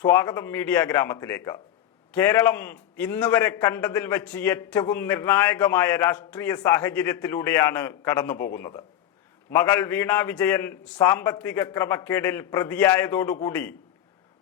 സ്വാഗതം മീഡിയ ഗ്രാമത്തിലേക്ക്. കേരളം ഇന്നുവരെ കണ്ടതിൽ വെച്ച് ഏറ്റവും നിർണായകമായ രാഷ്ട്രീയ സാഹചര്യത്തിലൂടെയാണ് കടന്നുപോകുന്നത്. മകൾ വീണ വിജയൻ സാമ്പത്തിക ക്രമക്കേടിൽ പ്രതിയായതോടുകൂടി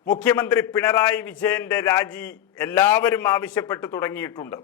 മുഖ്യമന്ത്രി പിണറായി വിജയന്റെ രാജി എല്ലാവരും ആവശ്യപ്പെട്ടു തുടങ്ങിയിട്ടുണ്ട്.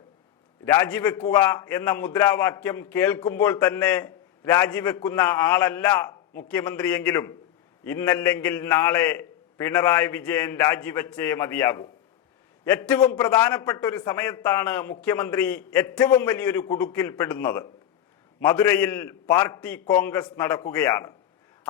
രാജിവെക്കുക എന്ന മുദ്രാവാക്യം കേൾക്കുമ്പോൾ തന്നെ രാജിവെക്കുന്ന ആളല്ല മുഖ്യമന്ത്രിയെങ്കിലും ഇന്നല്ലെങ്കിൽ നാളെ പിണറായി വിജയൻ രാജിവെച്ചേ മതിയാകൂ. ഏറ്റവും പ്രധാനപ്പെട്ട ഒരു സമയത്താണ് മുഖ്യമന്ത്രി ഏറ്റവും വലിയൊരു കുടുക്കിൽപ്പെടുന്നത്. മധുരയിൽ പാർട്ടി കോൺഗ്രസ് നടക്കുകയാണ്.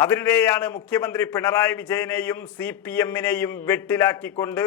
അതിനിടെയാണ് മുഖ്യമന്ത്രി പിണറായി വിജയനെയും CPM-നെയും വെട്ടിലാക്കിക്കൊണ്ട്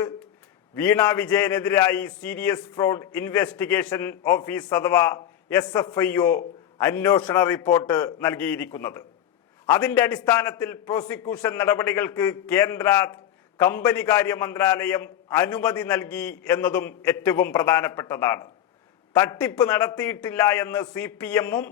വീണ വിജയനെതിരായി സീരിയസ് ഫ്രോഡ് ഇൻവെസ്റ്റിഗേഷൻ ഓഫീസ് അഥവാ SFIO അന്വേഷണ റിപ്പോർട്ട് നൽകിയിരിക്കുന്നത്. അതിന്റെ അടിസ്ഥാനത്തിൽ പ്രോസിക്യൂഷൻ നടപടികൾക്ക് കേന്ദ്ര കമ്പനികാര്യ മന്ത്രാലയം അനുമതി നൽകി എന്നതും ഏറ്റവും പ്രധാനപ്പെട്ടതാണ്. തട്ടിപ്പ് നടത്തിയിട്ടില്ല എന്ന് CPM-ഉം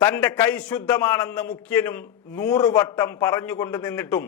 തന്റെ കൈ ശുദ്ധമാണെന്ന് മുഖ്യനും 100 വട്ടം പറഞ്ഞുകൊണ്ട് നിന്നിട്ടും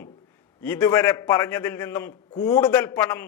ഇതുവരെ പറഞ്ഞതിൽ നിന്നും കൂടുതൽ പണം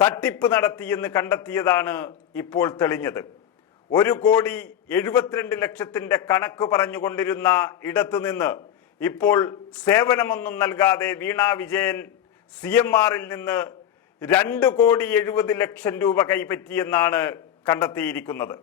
തട്ടിപ്പ് നടത്തിയെന്ന് കണ്ടെത്തിയതാണ് ഇപ്പോൾ തെളിഞ്ഞത്. 1,72,00,000 കണക്ക് പറഞ്ഞുകൊണ്ടിരുന്ന ഇടത്തു നിന്ന് ഇപ്പോൾ സേവനമൊന്നും നൽകാതെ വീണ വിജയൻ CMR-ൽ നിന്ന് 2,70,00,000 രൂപ കൈപ്പറ്റിയെന്നാണ് കണ്ടെത്തിയിരിക്കുന്നത്.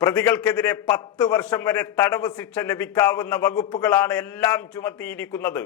പ്രതികൾക്കെതിരെ 10 വർഷം വരെ തടവ് ശിക്ഷ ലഭിക്കാവുന്ന വകുപ്പുകളാണ് എല്ലാം ചുമത്തിയിരിക്കുന്നത്.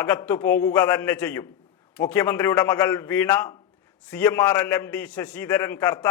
അകത്തു പോകുക തന്നെ ചെയ്യും. മുഖ്യമന്ത്രിയുടെ മകൾ Veena, CMRL MD Sasidharan Kartha,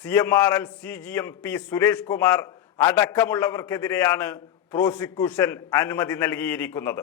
CMRL CGM P Suresh Kumar അടക്കമുള്ളവർക്കെതിരെയാണ് പ്രോസിക്യൂഷൻ അനുമതി നൽകിയിരിക്കുന്നത്.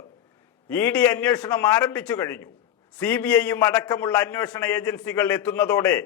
ED അന്വേഷണം ആരംഭിച്ചു കഴിഞ്ഞു. CBI-യും അടക്കമുള്ള അന്വേഷണ ഏജൻസികൾ എത്തുന്നതോടെ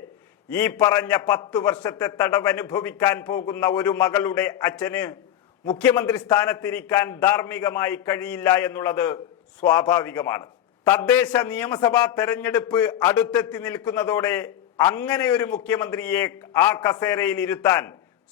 ഈ പറഞ്ഞ 10 വർഷത്തെ തടവ് അനുഭവിക്കാൻ പോകുന്ന ഒരു മകളുടെ അച്ഛന് മുഖ്യമന്ത്രി സ്ഥാനത്തിരിക്കാൻ ധാർമ്മികമായി കഴിയില്ല എന്നുള്ളത് സ്വാഭാവികമാണ്. തദ്ദേശ നിയമസഭാ തെരഞ്ഞെടുപ്പ് അടുത്തെത്തി നിൽക്കുന്നതോടെ അങ്ങനെ ഒരു മുഖ്യമന്ത്രിയെ ആ കസേരയിൽ ഇരുത്താൻ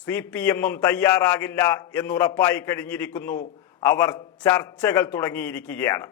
CPM-ഉം തയ്യാറാകില്ല എന്നുറപ്പായി കഴിഞ്ഞിരിക്കുന്നു. അവർ ചർച്ചകൾ തുടങ്ങിയിരിക്കുകയാണ്.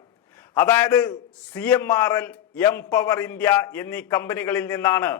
അതായത് CMRL, എംപവർ ഇന്ത്യ എന്നീ കമ്പനികളിൽ നിന്നാണ്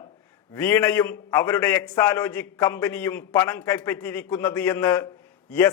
വീണയും അവരുടെ എക്സാലോജിക് കമ്പനിയും പണം കൈപ്പറ്റിയിരിക്കുന്നത് എന്ന്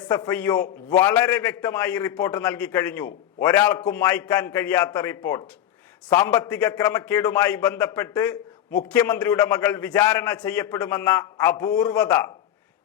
SFIO വളരെ വ്യക്തമായി റിപ്പോർട്ട് നൽകി കഴിഞ്ഞു. ഒരാൾക്കും വായിക്കാൻ കഴിയാത്ത റിപ്പോർട്ട്. സാമ്പത്തിക ക്രമക്കേടുമായി ബന്ധപ്പെട്ട് മുഖ്യമന്ത്രിയുടെ മകൾ വിചാരണ ചെയ്യപ്പെടുമെന്ന അപൂർവത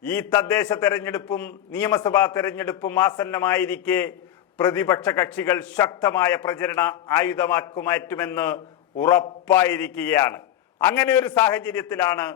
ഈ തദ്ദേശ തെരഞ്ഞെടുപ്പും നിയമസഭാ തെരഞ്ഞെടുപ്പും ആസന്നമായിരിക്കെ പ്രതിപക്ഷ കക്ഷികൾ ശക്തമായ പ്രചരണ ആയുധമാക്കി മാറ്റുമെന്ന് ഉറപ്പായിരിക്കുകയാണ്. അങ്ങനെ ഒരു സാഹചര്യത്തിലാണ്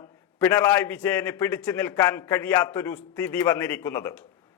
പിണറായി വിജയന് പിടിച്ചു നിൽക്കാൻ കഴിയാത്തൊരു സ്ഥിതി വന്നിരിക്കുന്നത്.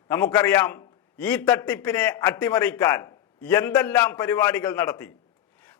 നമുക്കറിയാം, ഈ തട്ടിപ്പിനെ അട്ടിമറിക്കാൻ എന്തെല്ലാം പരിപാടികൾ നടത്തി.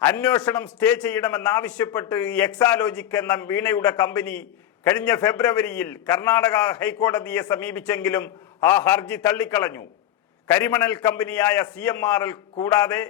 അന്വേഷണം സ്റ്റേ ചെയ്യണമെന്നാവശ്യപ്പെട്ട് എക്സാലോജിക് എന്ന വീണയുടെ കമ്പനി കഴിഞ്ഞ ഫെബ്രുവരിയിൽ കർണാടക ഹൈക്കോടതിയെ സമീപിച്ചെങ്കിലും ആ ഹർജി തള്ളിക്കളഞ്ഞു. കരിമണൽ കമ്പനിയായ CMRL കൂടാതെ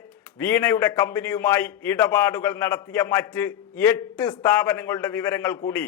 വീണയുടെ കമ്പനിയുമായി ഇടപാടുകൾ നടത്തിയ മറ്റ് 8 സ്ഥാപനങ്ങളുടെ വിവരങ്ങൾ കൂടി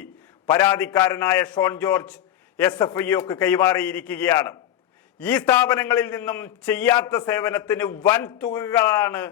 പരാതിക്കാരനായ ഷോൺ ജോർജ് SFIOക്ക് കൈമാറിയിരിക്കുകയാണ്. ഈ സ്ഥാപനങ്ങളിൽ നിന്നും ചെയ്യാത്ത സേവനത്തിന് വൻ തുകകളാണ്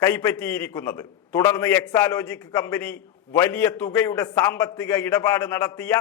കൈപ്പറ്റിയിരിക്കുന്നത്. തുടർന്ന് എക്സാലോജിക് കമ്പനി വലിയ തുകയുടെ സാമ്പത്തിക ഇടപാട് നടത്തിയ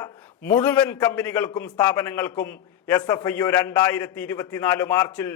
മുഴുവൻ കമ്പനികൾക്കും സ്ഥാപനങ്ങൾക്കും SFIO 2024 മാർച്ചിൽ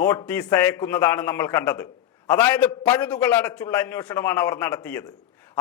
നോട്ടീസ് അയക്കുന്നതാണ് നമ്മൾ കണ്ടത്. അതായത് പഴുതുകൾ അടച്ചുള്ള അന്വേഷണമാണ് അവർ നടത്തിയത്.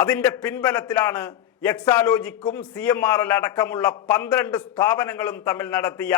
അതിന്റെ പിൻബലത്തിലാണ് എക്സാലോജിക്കും CMRL അടക്കമുള്ള 12 സ്ഥാപനങ്ങളും തമ്മിൽ നടത്തിയ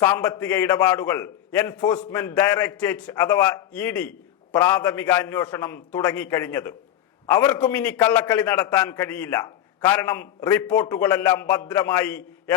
സാമ്പത്തിക ഇടപാടുകൾ എൻഫോഴ്സ്മെന്റ് ഡയറക്ടറേറ്റ് അഥവാ ED പ്രാഥമിക അന്വേഷണം തുടങ്ങിക്കഴിഞ്ഞത്. അവർക്കും ഇനി കള്ളക്കളി നടത്താൻ കഴിയില്ല. കാരണം റിപ്പോർട്ടുകളെല്ലാം ഭദ്രമായി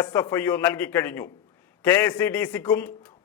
SFIO നൽകിക്കഴിഞ്ഞു. KSEDC-ക്കും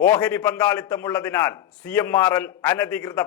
ഓഹരി പങ്കാളിത്തമുള്ളതിനാൽ CMRL അനധികൃത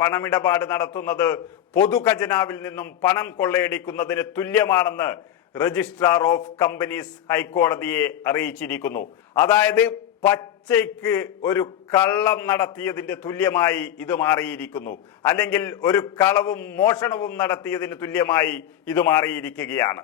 പണമിടപാട് നടത്തുന്നത് പൊതുഖജനാവിൽ നിന്നും പണം കൊള്ളയടിക്കുന്നതിന് തുല്യമാണെന്ന് രജിസ്ട്രാർ ഓഫ് കമ്പനീസ് ഹൈക്കോടതിയെ അറിയിച്ചിരിക്കുന്നു. അതായത് പച്ചയ്ക്ക് ഒരു കള്ളം നടത്തിയതിന്റെ തുല്യമായി ഇത് മാറിയിരിക്കുന്നു. അല്ലെങ്കിൽ ഒരു കളവും മോഷണവും നടത്തിയതിന് തുല്യമായി ഇത് മാറിയിരിക്കുകയാണ്.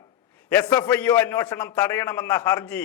SFIO അന്വേഷണം തടയണമെന്ന ഹർജി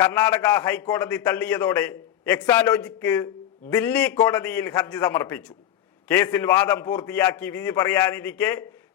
കർണാടക ഹൈക്കോടതി തള്ളിയതോടെ എക്സാലോജിക്ക് ദില്ലി കോടതിയിൽ ഹർജി സമർപ്പിച്ചു. കേസിൽ വാദം പൂർത്തിയാക്കി വിധി പറയാനിരിക്കെ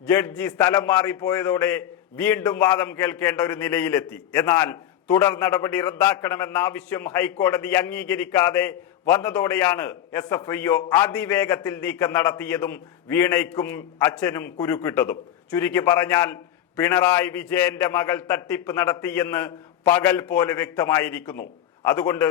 ജഡ്ജി സ്ഥലം മാറിപ്പോയതോടെ വീണ്ടും വാദം കേൾക്കേണ്ട ഒരു നിലയിലെത്തി. എന്നാൽ തുടർ നടപടി റദ്ദാക്കണമെന്ന ആവശ്യം ഹൈക്കോടതി അംഗീകരിക്കാതെ വന്നതോടെയാണ് SFIO അതിവേഗത്തിൽ നീക്കം നടത്തിയതും വീണയ്ക്കും അച്ഛനും കുരുക്കിട്ടതും. ചുരുക്കി പറഞ്ഞാൽ പിണറായി വിജയന്റെ മകൾ തട്ടിപ്പ് നടത്തിയെന്ന് പകൽ പോലെ വ്യക്തമായിരിക്കുന്നു. അതുകൊണ്ട്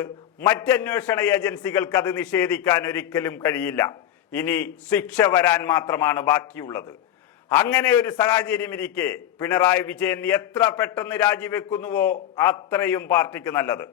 മറ്റന്വേഷണ ഏജൻസികൾക്ക് അത് നിഷേധിക്കാൻ ഒരിക്കലും കഴിയില്ല. ഇനി ശിക്ഷ വരാൻ മാത്രമാണ് ബാക്കിയുള്ളത്. അങ്ങനെ ഒരു സാഹചര്യം ഇരിക്കെ പിണറായി വിജയൻ എത്ര പെട്ടെന്ന് രാജിവെക്കുന്നുവോ അത്രയും പാർട്ടിക്ക് നല്ലത്.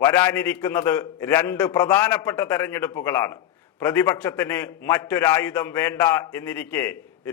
വരാനിരിക്കുന്നത് 2 പ്രധാനപ്പെട്ട തെരഞ്ഞെടുപ്പുകളാണ്. പ്രതിപക്ഷത്തിന് മറ്റൊരായുധം വേണ്ട എന്നിരിക്കെ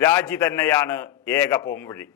രാജി തന്നെയാണ് ഏക പോംവഴി.